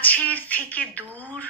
কাছের থেকে দূর,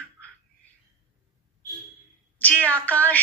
যে আকাশ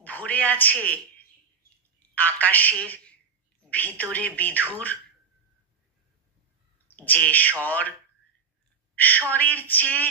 ভরে আছে আকাশের ভিতরে বিধুর, যে স্বর স্বরের চেয়ে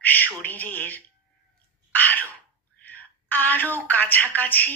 শরীরের আরো আরো কাছাকাছি,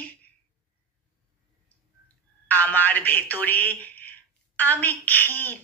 আমার ভেতরে আমি ক্ষীণ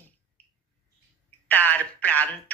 তার প্রান্ত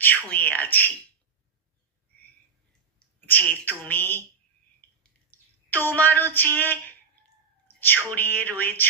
ছুঁয়ে আছি। যে তুমি তোমারও চেয়ে ছড়িয়ে রয়েছ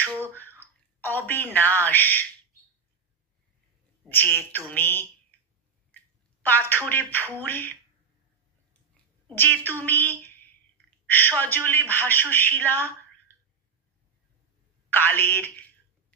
অবিনাশ, যে তুমি পাথরে ফুল, যে তুমি সজলে ভাসশিলা, কালের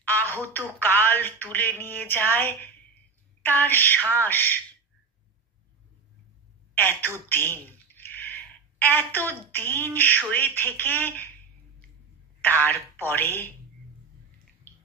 আহত কাল তুলে নিয়ে যায় তার শ্বাস। এতদিন সয়ে থেকে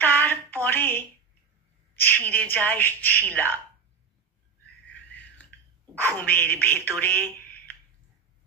তারপরে ছিঁড়ে যায় ছিলা। ঘুমের ভেতরে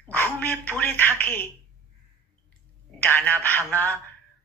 ঘুমে পড়ে থাকে ডানা ভাঙা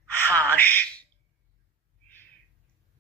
হাঁস।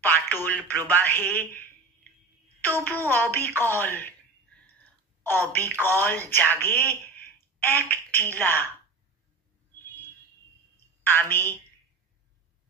পাটল প্রবাহে তবু অবিকল অবিকল জাগে এক টিলা। আমি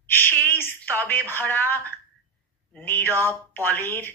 সেই স্তবে ভরা নীরব পলের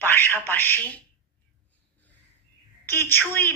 পাশাপাশি, কিছুই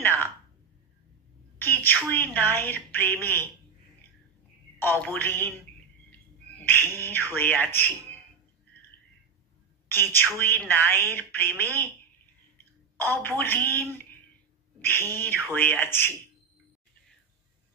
না এর প্রেমে অবলীন ধীর হয়ে আছি। কিছুই না এর প্রেমে অবলীন ধীর হয়ে আছি।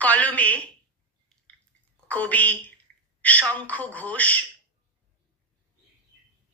কলমে কবি শঙ্খ ঘোষ,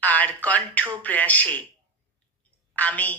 আর কণ্ঠ প্রয়াসে আমি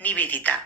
নিবেদিতা।